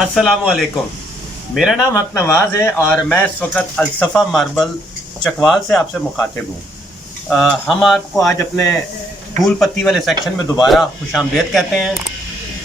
अस्सलामुअलैकुम। मेरा नाम हक नवाज़ है और मैं इस वक्त अलसफ़ा मार्बल चकवाल से आपसे मुखातिब हूँ। हम आपको आज अपने फूल पत्ती वाले सेक्शन में दोबारा खुशामदीद कहते हैं।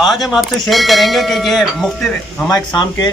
आज हम आपसे शेयर करेंगे कि ये मुख्तलिफ हमारे इक़साम के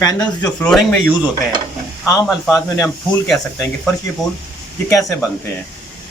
पैनल्स जो फ्लोरिंग में यूज़ होते हैं, आम अल्फाज में उन्हें हम फूल कह सकते हैं कि फर्शी फूल, ये कैसे बनते हैं।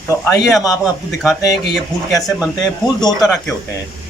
तो आइए हम आपको दिखाते हैं कि ये फूल कैसे बनते हैं। फूल दो तरह के होते हैं।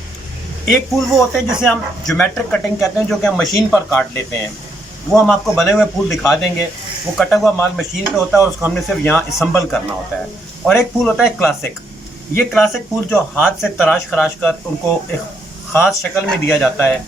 एक फूल वो होते हैं जिसे हम ज्योमेट्रिक कटिंग कहते हैं, जो कि हम मशीन पर काट लेते हैं। वो हम आपको बने हुए फूल दिखा देंगे। वो कटा हुआ माल मशीन पे होता है और उसको हमने सिर्फ यहाँ असम्बल करना होता है। और एक फूल होता है क्लासिक। ये क्लासिक फूल जो हाथ से तराश खराश कर उनको एक ख़ास शक्ल में दिया जाता है,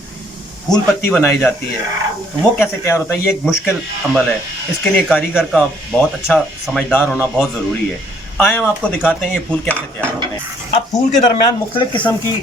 फूल पत्ती बनाई जाती है। तो वो कैसे तैयार होता है, ये एक मुश्किल अमल है। इसके लिए कारीगर का बहुत अच्छा समझदार होना बहुत ज़रूरी है। आए हम आपको दिखाते हैं ये फूल कैसे तैयार होते हैं। अब फूल के दरमियान मुख्तलिफ़ किस्म की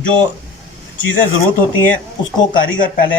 जो चीज़ें ज़रूरत होती हैं उसको कारीगर पहले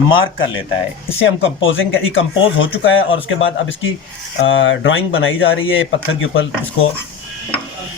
मार्क कर लेता है। इससे हम कंपोजिंग ये कंपोज हो चुका है और उसके बाद अब इसकी ड्राइंग बनाई जा रही है पत्थर के ऊपर। इसको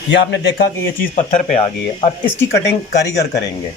ये आपने देखा कि ये चीज़ पत्थर पे आ गई है। अब इसकी कटिंग कारीगर करेंगे।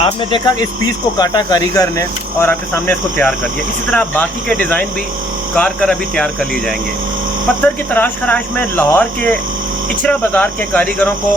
आपने देखा कि इस पीस को काटा कारीगर ने और आपके सामने इसको तैयार कर दिया। इसी तरह बाकी के डिज़ाइन भी कार कर अभी तैयार कर लिए जाएंगे। पत्थर की तराश खराश में लाहौर के इचरा बाज़ार के कारीगरों को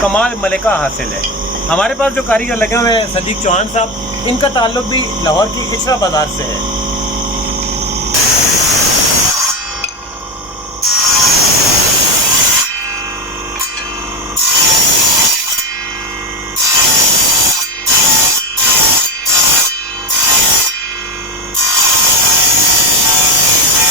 कमाल मलिका हासिल है। हमारे पास जो कारीगर लगे हुए हैं सदीक चौहान साहब, इनका ताल्लुक भी लाहौर की इचरा बाज़ार से है।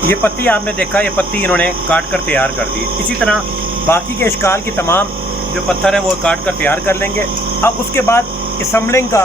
ये पत्ती आपने देखा, ये पत्ती इन्होंने काट कर तैयार कर दी। इसी तरह बाकी के इश्काल की तमाम जो पत्थर हैं वो काट कर तैयार कर लेंगे। अब उसके बाद असम्बलिंग का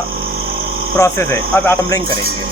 प्रोसेस है। अब असम्बलिंग करेंगे।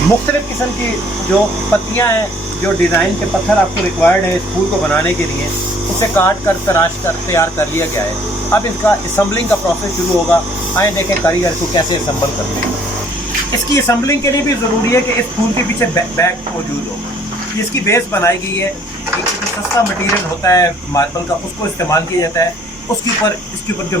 मुख्तलिफ़ किस्म की जो पत्तियां हैं, जो डिज़ाइन के पत्थर आपको रिक्वायर्ड है इस फूल को बनाने के लिए, उसे काट कर तराश कर तैयार कर लिया गया है। अब इसका असम्बलिंग का प्रोसेस शुरू होगा। आए देखें कारीगर को कैसे असम्बल करते हैं। इसकी असम्बलिंग के लिए भी ज़रूरी है कि इस फूल के पीछे बैक मौजूद हो। इसकी बेस बनाई गई है। एक जो सस्ता मटीरियल होता है मार्बल का, उसको इस्तेमाल किया जाता है। उसके ऊपर इसके ऊपर जो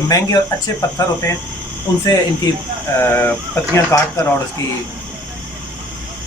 महंगे और अच्छे पत्थर होते हैं उनसे इनकी पत्तियाँ काट कर और उसकी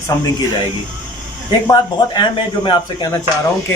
असम्बलिंग की जाएगी। एक बात बहुत अहम है जो मैं आपसे कहना चाह रहा हूँ कि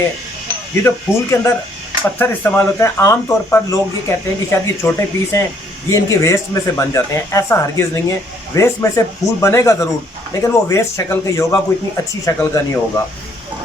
ये जो फूल के अंदर पत्थर इस्तेमाल होते हैं, आम तौर पर लोग ये कहते हैं कि शायद ये छोटे पीस हैं, ये इनके वेस्ट में से बन जाते हैं। ऐसा हरगिज़ नहीं है। वेस्ट में से फूल बनेगा ज़रूर, लेकिन वो वेस्ट शक्ल का ही होगा, कोई इतनी अच्छी शक्ल का नहीं होगा।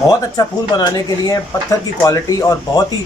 बहुत अच्छा फूल बनाने के लिए पत्थर की क्वालिटी और बहुत ही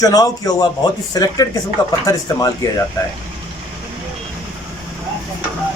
चुनाव किया हुआ, बहुत ही सिलेक्टेड किस्म का पत्थर इस्तेमाल किया जाता है।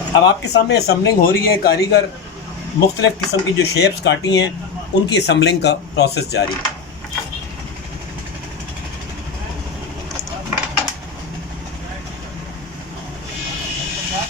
अब आपके सामने असम्बलिंग हो रही है, कारीगर मुख्तलिफ़ किस्म की जो शेप्स काटी हैं उनकी असम्बलिंग का प्रोसेस जारी है।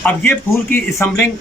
अब ये फूल की असम्बलिंग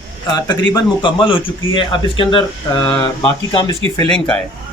तकरीबन मुकम्मल हो चुकी है। अब इसके अंदर बाकी काम इसकी फिलिंग का है।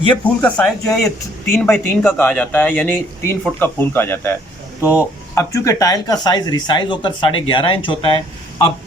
ये फूल का साइज़ जो है ये 3 बाई 3 का कहा जाता है, यानी 3 फुट का फूल कहा जाता है। तो अब चूँकि टाइल का साइज़ रिसाइज होकर 11.5 इंच होता है, अब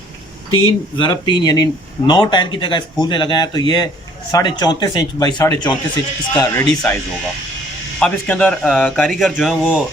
3 × 3 यानी 9 टाइल की जगह इस फूल ने लगाया, तो ये 34.5 इंच बाई 34.5 इंच इसका रेडी साइज़ होगा। अब इसके अंदर कारीगर जो हैं वो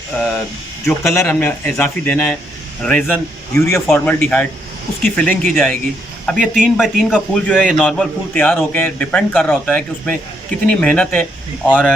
जो कलर हमें इजाफी देना है, रेज़न, यूरिया फॉर्मल्डिहाइड, उसकी फिलिंग की जाएगी। अब ये 3 बाई 3 का फूल जो है, ये नॉर्मल फूल तैयार होकर डिपेंड कर रहा होता है कि उसमें कितनी मेहनत है और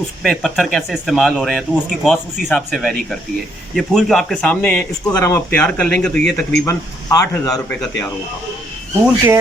उस पर पत्थर कैसे इस्तेमाल हो रहे हैं, तो उसकी कॉस्ट उसी हिसाब से वेरी करती है। ये फूल जो आपके सामने है, इसको अगर हम अब तैयार कर लेंगे तो ये तकरीबन 8,000 रुपये का तैयार होगा। फूल के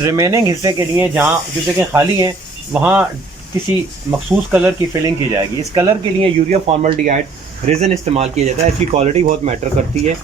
रिमेनिंग हिस्से के लिए जहाँ जो जगह खाली हैं वहाँ किसी मखसूस कलर की फिलिंग की जाएगी। इस कलर के लिए यूरिया फॉर्मल्डिहाइड रेज़न इस्तेमाल किया जाता है। इसकी क्वालिटी बहुत मैटर करती है,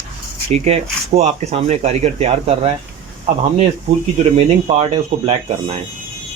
ठीक है। इसको आपके सामने कारीगर तैयार कर रहा है। अब हमने इस फूल की जो रिमेनिंग पार्ट है उसको ब्लैक करना है,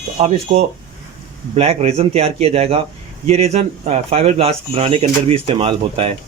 तो अब इसको ब्लैक रेज़न तैयार किया जाएगा। ये रेज़न फाइबर ग्लास बनाने के अंदर भी इस्तेमाल होता है।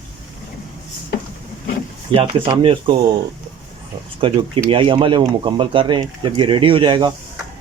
ये आपके सामने उसका जो कीमियाई अमल है वो मुकम्मल कर रहे हैं। जब ये रेडी हो जाएगा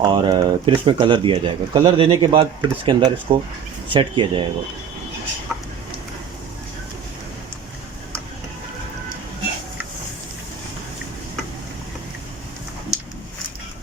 और फिर इसमें कलर दिया जाएगा। कलर देने के बाद फिर इसके अंदर इसको सेट किया जाएगा।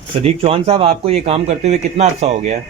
सदीक चौहान साहब, आपको ये काम करते हुए कितना अर्सा हो गया है?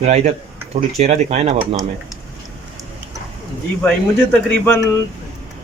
ज़रा इधर थोड़ी चेहरा दिखाएं ना अपना हमें। जी भाई, मुझे तकरीबन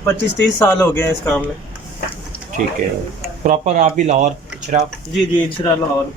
25-30 साल हो गए हैं इस काम में। ठीक है। प्रॉपर आप भी लाहौर इचरा? जी, इचरा लाहौर,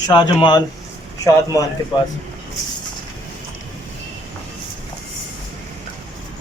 शाहजमाल के पास।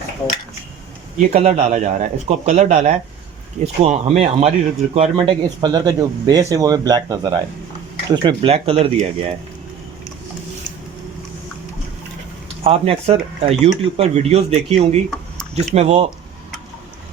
तो ये कलर डाला जा रहा है, इसको अब कलर डाला है कि इसको हमारी रिक्वायरमेंट है कि इस कलर का जो बेस है वो हमें ब्लैक नज़र आए, तो इसमें ब्लैक कलर दिया गया है। आपने अक्सर YouTube पर वीडियोस देखी होंगी जिसमें वो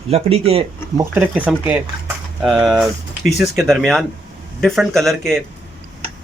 लकड़ी के मुख्तलिफ़ किस्म के पीसेस के दरमियान डिफरेंट कलर के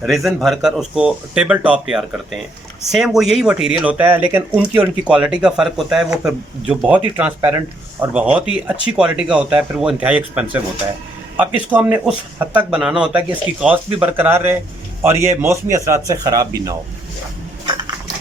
रेज़न भरकर उसको टेबल टॉप तैयार करते हैं। सेम वो यही मटेरियल होता है, लेकिन उनकी और उनकी क्वालिटी का फ़र्क होता है। वो फिर जो बहुत ही ट्रांसपेरेंट और बहुत ही अच्छी क्वालिटी का होता है, फिर वो इंतहाई एक्सपेंसिव होता है। अब इसको हमने उस हद तक बनाना होता है कि इसकी कॉस्ट भी बरकरार रहे और ये मौसमी असरात से ख़राब भी ना हो।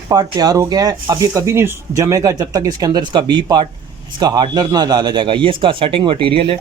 पार्ट तैयार हो गया है। अब ये कभी नहीं जमेगा जब तक इसके अंदर इसका बी पार्ट, इसका हार्डनर ना डाला जाएगा। ये इसका सेटिंग मटेरियल है,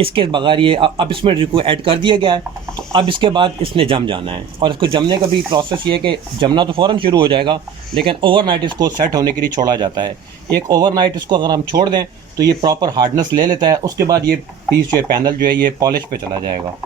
इसके बगैर ये अब इसमें को ऐड कर दिया गया है, तो अब इसके बाद इसने जम जाना है। और इसको जमने का भी प्रोसेस ये है कि जमना तो फ़ौरन शुरू हो जाएगा, लेकिन ओवरनाइट इसको सेट होने के लिए छोड़ा जाता है। एक ओवरनाइट इसको अगर हम छोड़ दें तो ये प्रॉपर हार्डनेस ले लेता है। उसके बाद ये पीस जो है, पैनल जो है, ये पॉलिश पे चला जाएगा।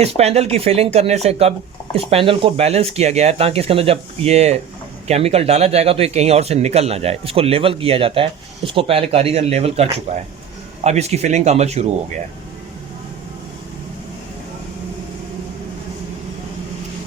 इस पैनल की फिलिंग करने से कब इस पैनल को बैलेंस किया गया है ताकि इसके अंदर जब ये केमिकल डाला जाएगा तो ये कहीं और से निकल ना जाए। इसको लेवल किया जाता है। इसको पहले कारीगर लेवल कर चुका है, अब इसकी फिलिंग का अमल शुरू हो गया है।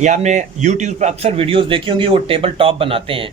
ये आपने YouTube पर अक्सर वीडियोस देखी होंगी, वो टेबल टॉप बनाते हैं,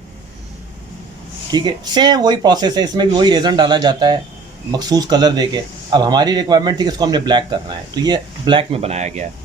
ठीक है। सेम वही प्रोसेस है, इसमें भी वही रेज़न डाला जाता है मखसूस कलर देके। अब हमारी रिक्वायरमेंट थी कि इसको हमने ब्लैक करना है, तो ये ब्लैक में बनाया गया है।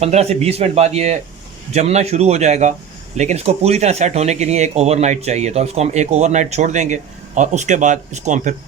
15 से 20 मिनट बाद ये जमना शुरू हो जाएगा, लेकिन इसको पूरी तरह सेट होने के लिए एक ओवरनाइट चाहिए। तो इसको हम एक ओवरनाइट छोड़ देंगे और उसके बाद इसको हम फिर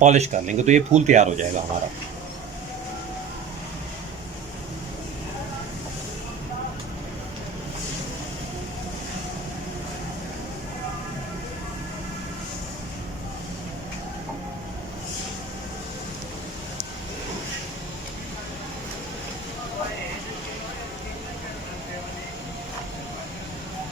पॉलिश कर लेंगे, तो ये फूल तैयार हो जाएगा हमारा।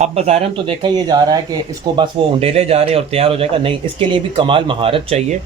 अब बाज़ारन तो देखा ये जा रहा है कि इसको बस वो उंडेले जा रहे हैं और तैयार हो जाएगा। नहीं, इसके लिए भी कमाल महारत चाहिए।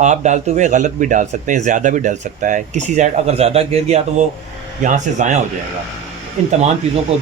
आप डालते हुए गलत भी डाल सकते हैं, ज़्यादा भी डल सकता है। किसी साइड अगर ज़्यादा गिर गया तो वो यहाँ से ज़ाया हो जाएगा। इन तमाम चीज़ों को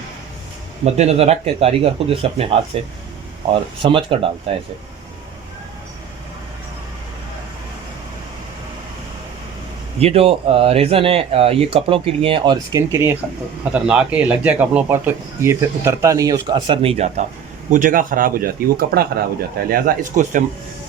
मद्देनज़र रख के कारीगर खुद इसे अपने हाथ से और समझ कर डालता है इसे। ये जो रेज़न है ये कपड़ों के लिए और स्किन के लिए ख़तरनाक है। लग जाए कपड़ों पर तो ये फिर उतरता नहीं है, उसका असर नहीं जाता, वो जगह ख़राब हो जाती है, वो कपड़ा ख़राब हो जाता है। लिहाजा इसको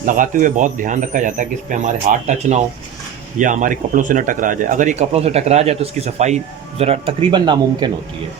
लगाते हुए बहुत ध्यान रखा जाता है कि इस पर हमारे हाथ टच ना हो या हमारे कपड़ों से ना टकरा जाए। अगर ये कपड़ों से टकरा जाए तो इसकी सफाई ज़रा तकरीबन नामुमकिन होती है।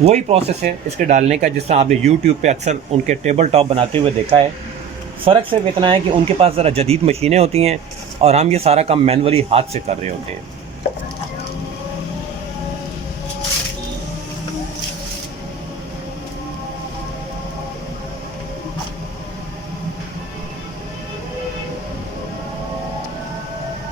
वही प्रोसेस है इसके डालने का जिस तरह आपने यूट्यूब पे अक्सर उनके टेबल टॉप बनाते हुए देखा है। फ़र्क सिर्फ इतना है कि उनके पास ज़रा जदीद मशीनें होती हैं और हम ये सारा काम मैनुअली हाथ से कर रहे होते हैं।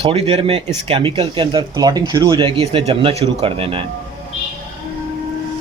थोड़ी देर में इस केमिकल के अंदर क्लॉटिंग शुरू हो जाएगी, इसने जमना शुरू कर देना है।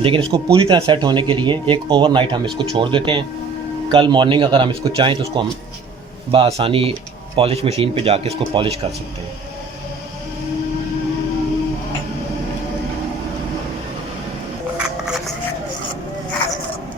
लेकिन इसको पूरी तरह सेट होने के लिए एक ओवरनाइट हम इसको छोड़ देते हैं। कल मॉर्निंग अगर हम इसको चाहें तो इसको हम बआसानी पॉलिश मशीन पे जाके इसको पॉलिश कर सकते हैं।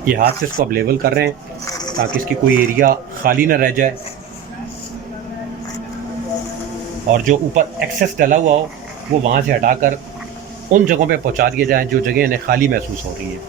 ये हाथ से इसको अब लेवल कर रहे हैं ताकि इसकी कोई एरिया खाली ना रह जाए और जो ऊपर एक्सेस डला हुआ हो वो वहाँ से हटाकर उन जगहों पे पहुँचा दिया जाए जो जगह इन्हें खाली महसूस हो रही है।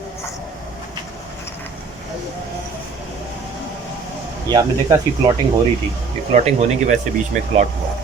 ये आपने देखा इसकी क्लॉटिंग हो रही थी, ये क्लॉटिंग होने की वजह से बीच में क्लॉट हुआ।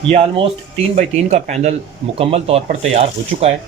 ये आलमोस्ट 3x3 का पैनल मुकम्मल तौर पर तैयार हो चुका है।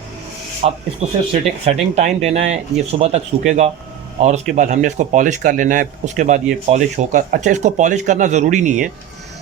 अब इसको सिर्फ सेटिंग टाइम देना है, ये सुबह तक सूखेगा और उसके बाद हमने इसको पॉलिश कर लेना है। उसके बाद ये पॉलिश होकर, अच्छा इसको पॉलिश करना ज़रूरी नहीं है,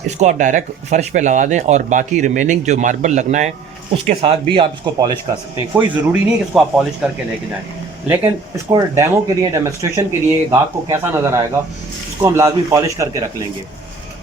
इसको आप डायरेक्ट फ़र्श पे लगा दें और बाकी रिमेनिंग जो मार्बल लगना है उसके साथ भी आप इसको पॉलिश कर सकते हैं। कोई ज़रूरी नहीं है कि इसको आप पॉलिश करके लेके जाएँ, लेकिन इसको डेमो के लिए, डेमोस्ट्रेशन के लिए गाहक को कैसा नज़र आएगा इसको हम लाजमी पॉलिश करके रख लेंगे।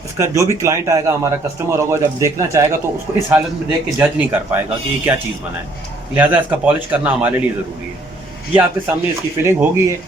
इसका जो भी क्लाइंट आएगा, हमारा कस्टमर होगा, जब देखना चाहेगा तो उसको इस हालत में देख के जज नहीं कर पाएगा कि ये क्या चीज़ बना है। लिहाजा इसका पॉलिश करना हमारे लिए ज़रूरी है। ये आपके सामने इसकी फिलिंग हो गई है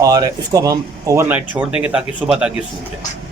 और इसको अब हम ओवरनाइट छोड़ देंगे ताकि सुबह तक ये सूख जाए।